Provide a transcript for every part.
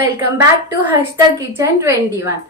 Welcome back to Harshita kitchen 21.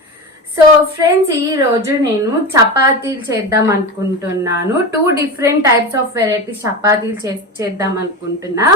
So friends, ఈ రోజు నేను చపాతీలు చేద్దాం అనుకుంటున్నాను. 2 డిఫరెంట్ టైప్స్ ఆఫ్ వెరైటీస్ చపాతీలు చేద్దాం అనుకుంటున్నా.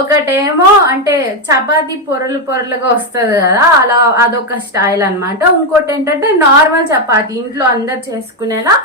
ఒకటేమో అంటే చపాతీ పొరలు పొరలుగా వస్తుంది కదా, అలా అదొక స్టైల్ అనమాట. ఇంకోటి ఏంటంటే నార్మల్ చపాతీ ఇంట్లో అందరు చేసుకునేలా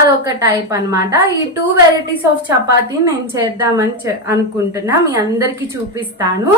అదొక టైప్ అనమాట. ఈ 2 వెరైటీస్ ఆఫ్ చపాతీ నేను చేద్దామని అనుకుంటున్నా, మీ అందరికి చూపిస్తాను.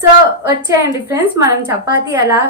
సో వచ్చేయండి ఫ్రెండ్స్, మనం చపాతీ ఎలా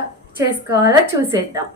చేసుకోవాలో చూసేద్దాం.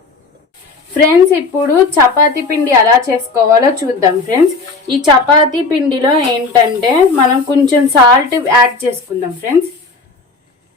ఫ్రెండ్స్, ఇప్పుడు చపాతీ పిండి ఎలా చేసుకోవాలో చూద్దాం. ఫ్రెండ్స్, ఈ చపాతీ పిండిలో ఏంటంటే మనం కొంచెం సాల్ట్ యాడ్ చేసుకుందాం. ఫ్రెండ్స్,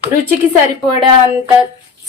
రుచికి సరిపడేంత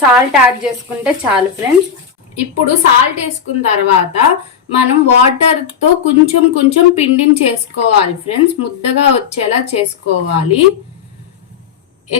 సాల్ట్ యాడ్ చేసుకుంటే చాలు. ఫ్రెండ్స్, ఇప్పుడు సాల్ట్ వేసుకున్న తర్వాత మనం వాటర్తో కొంచెం కొంచెం పిండిని చేసుకోవాలి. ఫ్రెండ్స్, ముద్దగా వచ్చేలా చేసుకోవాలి.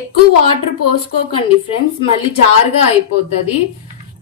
ఎక్కువ వాటర్ పోసుకోకండి ఫ్రెండ్స్, మళ్ళీ జారుగా అయిపోతుంది.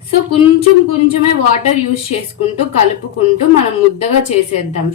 సో కొంచెం కొంచెమే వాటర్ యూజ్ చేసుకుంటూ కలుపుకుంటూ మనం ముద్దగా చేసేద్దాం.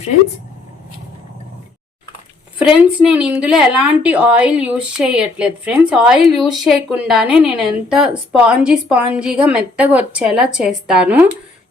ఫ్రెండ్స్ నేను ఇందులో ఎలాంటి ఆయిల్ యూజ్ చేయట్లేదు. ఫ్రెండ్స్, ఆయిల్ యూజ్ చేయకుండానే నేను ఎంత స్పాంజీగా మెత్తగా వచ్చేలా చేస్తాను.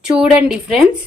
చూడండి ఫ్రెండ్స్,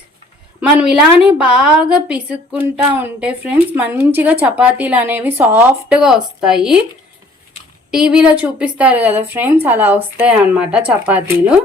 మనం ఇలానే బాగా పిసుక్కుంటా ఉంటే ఫ్రెండ్స్ మంచిగా చపాతీలు అనేవి సాఫ్ట్గా వస్తాయి. టీవీలో చూపిస్తారు కదా ఫ్రెండ్స్, అలా వస్తాయి అన్నమాట చపాతీలు.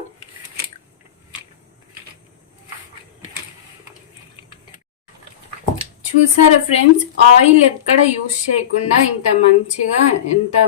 చూసారా ఫ్రెండ్స్, ఆయిల్ ఎక్కడ యూజ్ చేయకుండా ఎంత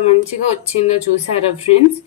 మంచిగా వచ్చిందో చూసారా ఫ్రెండ్స్.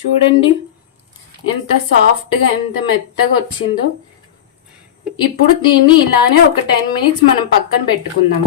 చూడండి ఎంత సాఫ్ట్గా ఎంత మెత్తగా వచ్చిందో. ఇప్పుడు దీన్ని ఇలానే ఒక 10 మినిట్స్ మనం పక్కన పెట్టుకుందాం.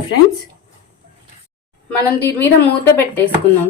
మనం దీని మీద మూత పెట్టేసుకుందాం.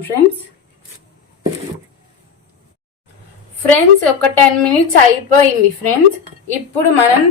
ఫ్రెండ్స్ ఒక 10 మినిట్స్ అయిపోయింది. ఫ్రెండ్స్, ఇప్పుడు మనం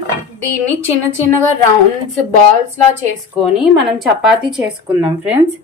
దీన్ని చిన్నగా రౌండ్స్ బాల్స్ లా చేసుకొని మనం చపాతీ చేసుకుందాం. ఫ్రెండ్స్,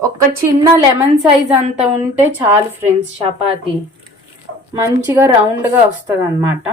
ఒక చిన్న లెమన్ సైజ్ అంత ఉంటే చాలు ఫ్రెండ్స్, చపాతీ మంచిగా రౌండ్గా వస్తుంది అన్నమాట.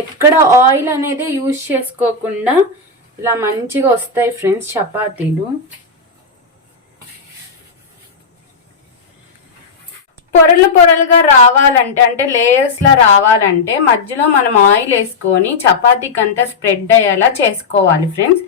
ఎక్కడ ఆయిల్ అనేది యూజ్ చేసుకోకుండా ఇలా మంచిగా వస్తాయి ఫ్రెండ్స్ చపాతీలు. పొరలుగా రావాలంటే, అంటే లేయర్స్ లా రావాలంటే మధ్యలో మనం ఆయిల్ వేసుకొని చపాతీకి అంతా స్ప్రెడ్ అయ్యేలా చేసుకోవాలి. ఫ్రెండ్స్,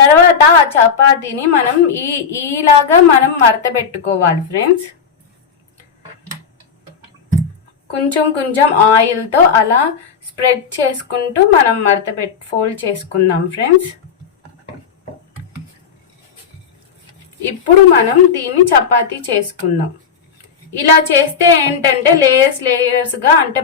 తర్వాత ఆ చపాతీని మనం ఈలాగా మనం మడత పెట్టుకోవాలి. ఫ్రెండ్స్, కొంచెం ఆయిల్తో అలా స్ప్రెడ్ చేసుకుంటూ మనం ఫోల్డ్ చేసుకుందాం. ఫ్రెండ్స్, ఇప్పుడు మనం దీన్ని చపాతీ చేసుకుందాం. ఇలా చేస్తే ఏంటంటే లేయర్స్గా అంటే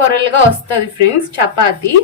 పొరలుగా వస్తుంది ఫ్రెండ్స్ చపాతీ.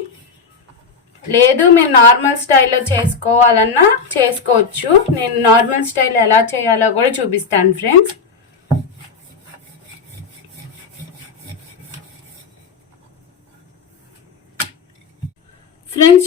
లేదు మీరు నార్మల్ స్టైల్లో చేసుకోవాలన్నా చేసుకోవచ్చు. నేను నార్మల్ స్టైల్ ఎలా చేయాలో కూడా చూపిస్తాను. ఫ్రెండ్స్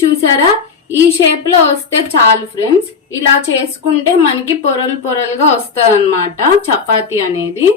చూసారా, ఈ షేప్ లో వస్తే చాలు. ఫ్రెండ్స్, ఇలా చేసుకుంటే మనకి పొరలుగా వస్తుంది అన్నమాట చపాతీ అనేది.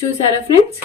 చూసారా ఫ్రెండ్స్,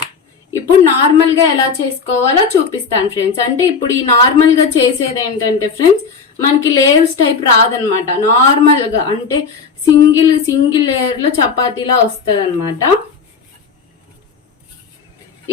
ఇప్పుడు నార్మల్ గా ఎలా చేసుకోవాలో చూపిస్తాను. ఫ్రెండ్స్, అంటే ఇప్పుడు ఈ నార్మల్ గా చేసేది ఏంటంటే ఫ్రెండ్స్ మనకి లేయర్స్ టైప్ రాదనమాట. నార్మల్ గా అంటే సింగిల్ లేయర్ లో చపాతీలా వస్తుంది అనమాట.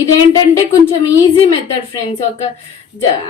ఇదేంటంటే కొంచెం ఈజీ మెథడ్ ఫ్రెండ్స్,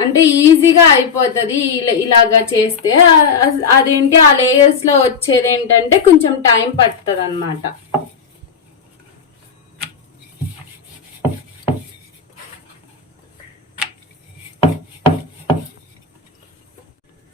అంటే ఈజీగా అయిపోతుంది ఇలాగా చేస్తే. అదేంటి ఆ లేయర్స్ లో వచ్చేది ఏంటంటే కొంచెం టైం పడుతుంది అన్నమాట.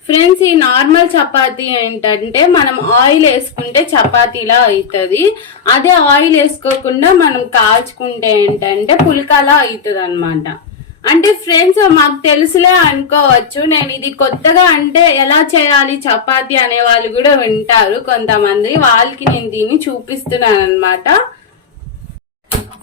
ఫ్రెండ్స్, ఈ నార్మల్ చపాతీ ఏంటంటే మనం ఆయిల్ వేసుకుంటే చపాతీలా అవుతుంది. అదే ఆయిల్ వేసుకోకుండా మనం కాల్చుకుంటే ఏంటంటే పుల్కాలా అవుతుంది అనమాట. అంటే ఫ్రెండ్స్ మాకు తెలుసులే అనుకోవచ్చు, నేను ఇది కొత్తగా అంటే ఎలా చేయాలి చపాతీ అనే వాళ్ళు కూడా వింటారు కొంతమంది, వాళ్ళకి నేను దీన్ని చూపిస్తున్నాను అనమాట.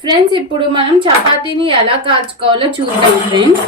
ఫ్రెండ్స్, ఇప్పుడు మనం చపాతీని ఎలా కాల్చుకోవాలో చూద్దాం. ఫ్రెండ్స్,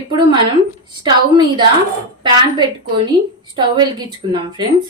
ఇప్పుడు మనం స్టవ్ మీద ప్యాన్ పెట్టుకొని స్టవ్ వెలిగించుకుందాం. ఫ్రెండ్స్,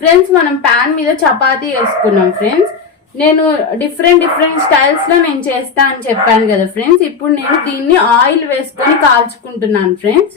ఫ్రెండ్స్ మనం ప్యాన్ మీద చపాతీ వేసుకున్నాం ఫ్రెండ్స్. నేను డిఫరెంట్ స్టైల్స్ లో నేను చేస్తా అని చెప్పాను కదా ఫ్రెండ్స్. ఇప్పుడు నేను దీన్ని ఆయిల్ వేసుకొని కాల్చుకుంటున్నాను ఫ్రెండ్స్.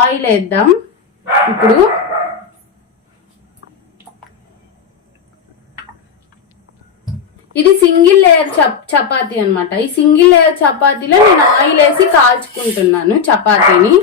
ఆయిల్ వేద్దాం ఇప్పుడు. ఇది సింగిల్ లేయర్ చపాతీ అనమాట. ఈ సింగిల్ లేయర్ చపాతీలో నేను ఆయిల్ వేసి కాల్చుకుంటున్నాను చపాతీని.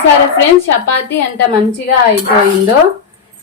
చూసారా ఫ్రెండ్స్ చపాతీ ఎంత మంచిగా అయిపోయిందో.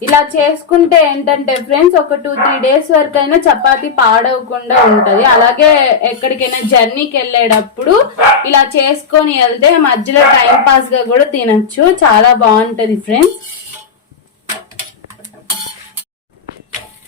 ఇలా చేసుకుంటే ఏంటంటే ఫ్రెండ్స్ ఒక 2-3 డేస్ వరకు అయినా చపాతీ పాడవకుండా ఉంటది. అలాగే ఎక్కడికైనా జర్నీకి వెళ్ళేటప్పుడు ఇలా చేసుకొని వెళ్తే మధ్యలో టైం పాస్ గా కూడా తినచ్చు. చాలా బాగుంటది ఫ్రెండ్స్.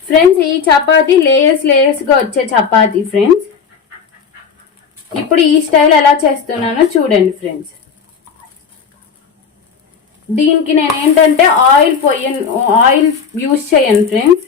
ఫ్రెండ్స్ ఈ చపాతీ లేయర్స్ గా వచ్చే చపాతీ ఫ్రెండ్స్. ఇప్పుడు ఈ స్టైల్ ఎలా చేస్తున్నానో చూడండి ఫ్రెండ్స్. దీనికి నేను ఏంటంటే ఆయిల్ యూజ్ చేయను ఫ్రెండ్స్.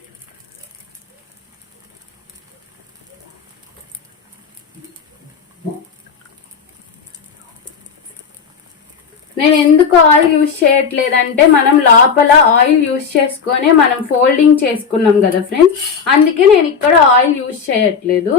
నేను ఎందుకు ఆయిల్ యూజ్ చేయట్లేదంటే మనం లోపల ఆయిల్ యూజ్ చేసుకొని మనం ఫోల్డింగ్ చేసుకున్నాం కదా ఫ్రెండ్స్. అందుకే నేను ఇక్కడ ఆయిల్ యూజ్ చేయట్లేదు.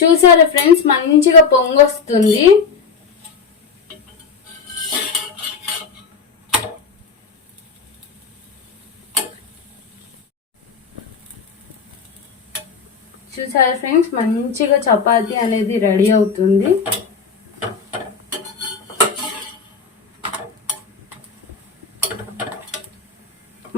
చూసారా ఫ్రెండ్స్ మంచిగా పొంగొస్తుంది. చూసారా ఫ్రెండ్స్ మంచిగా చపాతీ అనేది రెడీ అవుతుంది.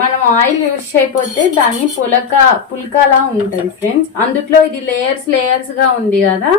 మనం ఆయిల్ యూజ్ చేయకపోతే దాన్ని పుల్కాలా ఉంటుంది ఫ్రెండ్స్. అందుట్లో ఇది లేయర్స్ గా ఉంది కదా,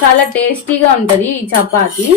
చాలా టేస్టీగా ఉంటది ఈ చపాతీ.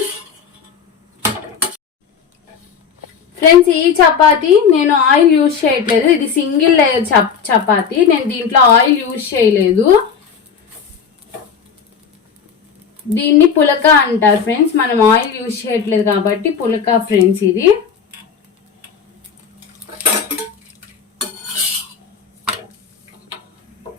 ఫ్రెండ్స్ ఈ చపాతీ నేను ఆయిల్ యూజ్ చేయట్లేదు. ఇది సింగిల్ లేయర్ చపాతీ. నేను దీంట్లో ఆయిల్ యూజ్ చేయలేదు. దీన్ని పులక అంటారు ఫ్రెండ్స్. మనం ఆయిల్ యూజ్ చేయట్లేదు కాబట్టి పులక ఫ్రెండ్స్ ఇది.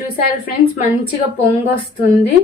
చూసారు ఫ్రెండ్స్ మంచిగా పొంగొస్తుంది.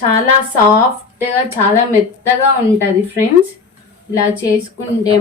చాలా సాఫ్ట్ గా చాలా మెత్తగా ఉంటది ఫ్రెండ్స్. ఇలా చేసుకుంటే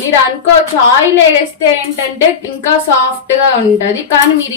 మీరు అనుకోవచ్చు ఆయిల్ వేస్తే ఏంటంటే ఇంకా సాఫ్ట్ గా ఉంటది, కానీ మీరు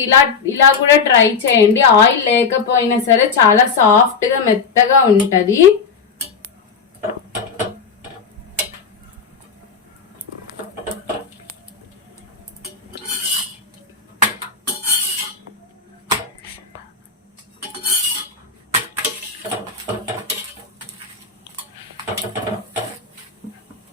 ఇలా కూడా ట్రై చేయండి. ఆయిల్ లేకపోయినా సరే చాలా సాఫ్ట్ గా మెత్తగా ఉంటది.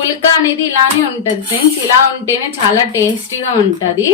పుల్కా అనేది ఇలానే ఉంటది ఫ్రెండ్స్. ఇలా ఉంటేనే చాలా టేస్టీగా ఉంటది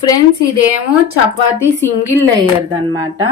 ఫ్రెండ్స్. ఇదేమో చపాతీ సింగిల్ లేయర్ అన్నమాట.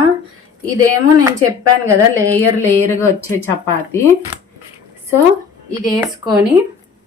ఇదేమో నేను చెప్పాను కదా లేయర్ గా వచ్చే చపాతీ. సో ఇది వేసుకొని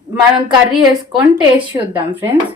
మనం కర్రీ వేసుకొని టేస్ట్ చూద్దాం ఫ్రెండ్స్.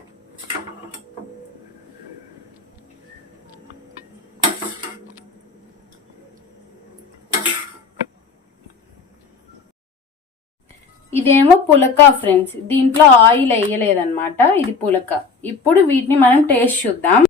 ఇదేమో పులక ఫ్రెండ్స్. దీంట్లో ఆయిల్ వేయలేదన్నమాట, ఇది పులక. ఇప్పుడు వీటిని మనం టేస్ట్ చూద్దాం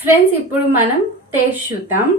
ఫ్రెండ్స్. ఇప్పుడు మనం టేస్ట్ చూద్దాం.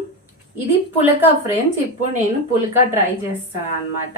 ఇది పులక ఫ్రెండ్స్. ఇప్పుడు నేను పులక ట్రై చేస్తాను అన్నమాట.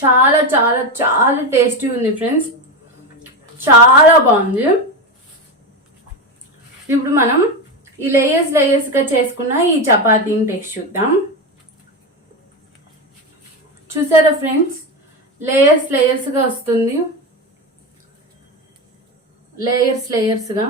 చాలా చాలా చాలా టేస్టీ ఉంది ఫ్రెండ్స్. చాలా బాగుంది. ఇప్పుడు మనం ఈ లేయర్స్ గా చేసుకున్న ఈ చపాతీని టేస్ట్ చూద్దాం. చూసారా ఫ్రెండ్స్ లేయర్స్ గా వస్తుంది. లేయర్స్ గా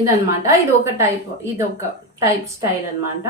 ఇదన్నమాట. ఇది ఒక టైప్ స్టైల్ అన్నమాట.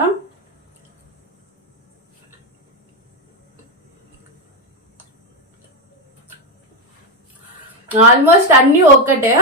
ఆల్మోస్ట్ అన్ని ఒక్కటే,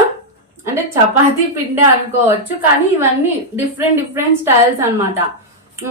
అంటే చపాతీ పిండి అనుకోవచ్చు, కానీ ఇవన్నీ డిఫరెంట్ స్టైల్స్ అన్నమాట.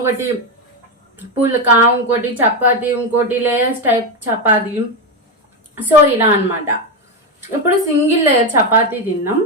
ఒకటి పుల్కా, ఇంకోటి చపాతీ, ఇంకోటి లేయర్స్ టైప్ చపాతీ. సో ఇలా అన్నమాట. ఇప్పుడు సింగిల్ లేయర్ చపాతీ తిన్నాం.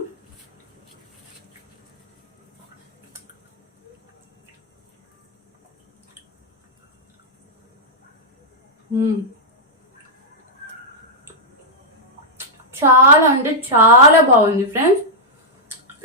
చాలా అంటే చాలా బాగుంది ఫ్రెండ్స్.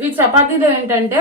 ఈ చపాతీలో ఏంటంటే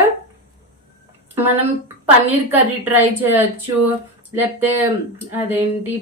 మనం పన్నీర్ కర్రీ ట్రై చేయొచ్చు, లేకపోతే అదేంటి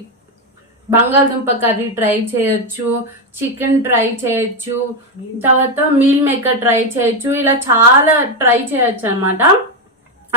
బంగాళదుంప కర్రీ ట్రై చేయొచ్చు, చికెన్ ట్రై చేయొచ్చు, తర్వాత మీల్ మేకర్ ట్రై చేయొచ్చు. ఇలా చాలా ట్రై చేయొచ్చు అనమాట.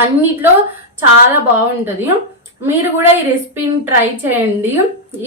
అన్నిట్లో చాలా బాగుంటుంది. మీరు కూడా ఈ రెసిపీని ట్రై చేయండి,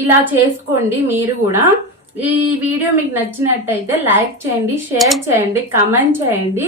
ఇలా చేసుకోండి మీరు కూడా. ఈ వీడియో మీకు నచ్చినట్టయితే లైక్ చేయండి, షేర్ చేయండి, కమెంట్ చేయండి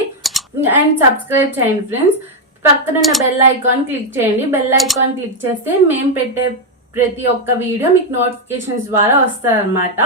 అండ్ సబ్స్క్రైబ్ చేయండి ఫ్రెండ్స్. పక్కనున్న బెల్ ఐకాన్ క్లిక్ చేయండి. బెల్ ఐకాన్ క్లిక్ చేస్తే మేము పెట్టే ప్రతి ఒక్క వీడియో మీకు నోటిఫికేషన్స్ ద్వారా వస్తుంది అనమాట.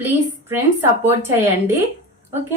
ప్లీజ్ ఫ్రెండ్స్ సపోర్ట్ చేయండి. ఓకే.